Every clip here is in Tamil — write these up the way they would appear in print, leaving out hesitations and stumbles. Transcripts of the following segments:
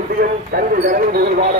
ஒன்றியம் தங்கை நலன் நிகழ்வான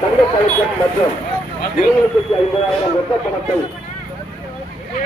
தங்கப்பழக்கம் மற்றும் 7,50,000 ரொக்க பணத்தை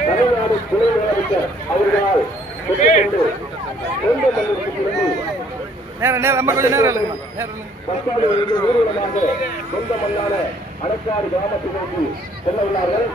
தமிழ்நாடு துணை முதலமைச்சர் அவர்களால் பெற்றுக்கொண்டு சொந்த மண்ணிற்கு திரும்பி ஊர்வலமாக சொந்த மண்ணான அடக்காடு கிராமத்தை நோக்கி செல்ல உள்ளார்கள்.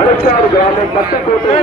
அடக்காடு கிராமம் பச்சைக்கோட்டை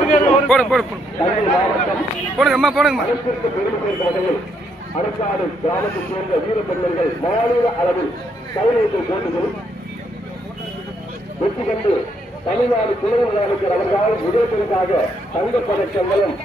மாவட்டம் பெருமை சேர்ந்த வகையில் அடக்காடு கிராமத்தைச் சேர்ந்த வீரப்பெண்கள் மாநில அளவில் கைநீட்டு போட்டிகள் வெற்றி கண்டு தமிழ்நாடு துணை முதலமைச்சர் அவர்களால் முதற்காக தங்கப்பதக்கங்களும்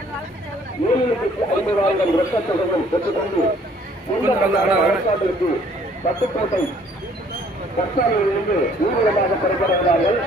7,50,000 ரொக்கத் தொகையும் பெற்றுக்கொண்டு அரசாங்கத்திற்கு பட்டுக்கோட்டை கச்சாலையிலிருந்து ஊர்வலமாக புறப்படுகிறார்கள்.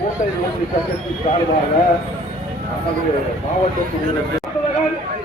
கோட்டை ஒன்றிய சங்கத்தின் சார்பாக நமது மாவட்டத்தில்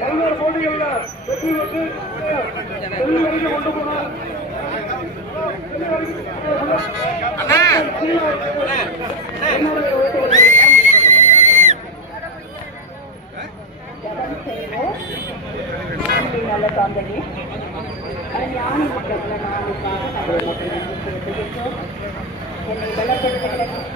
பல்வேறு போட்டிகளில் வெற்றி பெற்று கொண்டு போனார்.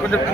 கொஞ்சம்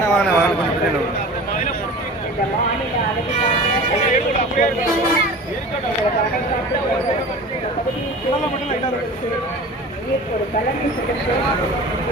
ஒரு தலைமை கொடுத்து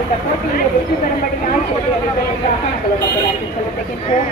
இந்த போட்டியில் வெற்றி பெறும்படியாக போட்டி அளிப்பதற்காக நாங்கள் மக்கள் நன்றி செலுத்துகின்றோம்.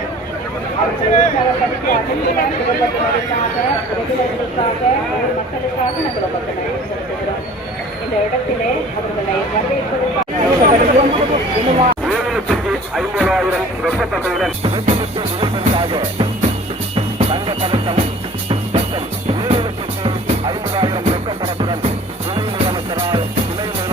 அவர்களை உற்சாகப்படுத்தி அகற்றினார் குடும்பத்தினருக்காக உறவினர்களுக்காக ஊர் மக்களுக்காக நாங்கள் மக்கள் நன்றி செலுத்துகிறோம். இந்த இடத்திலே அவர்களை வரவேற்பதற்காக 7,50,000 ரொக்க தொகையுடன் தங்கப்பதக்கம் மற்றும் 7,50,000 ரொக்க பணத்துடன் துணை முதலமைச்சர்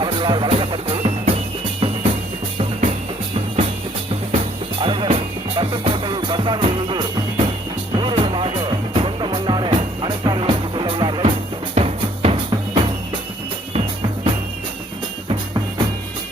அவர்களால் வழங்கப்பட்டு அனைவரும் பட்டுக்கோட்டை பஸ்ஸானிலிருந்து ஊர்வலமாக சொந்த மண்ணான அடைக்காடு நோக்கி செல்ல உள்ளார்கள்.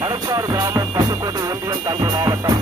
அடைக்காடு கிராமம் பட்டுக்கோட்டை ஒன்றியம் தஞ்சை மாவட்டம்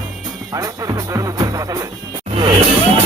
அனைத்திற்கும் பெருமை சேர்ந்த வகையில்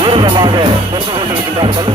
ஊர்வலமாக சென்று கொண்டிருக்கின்றார்கள்.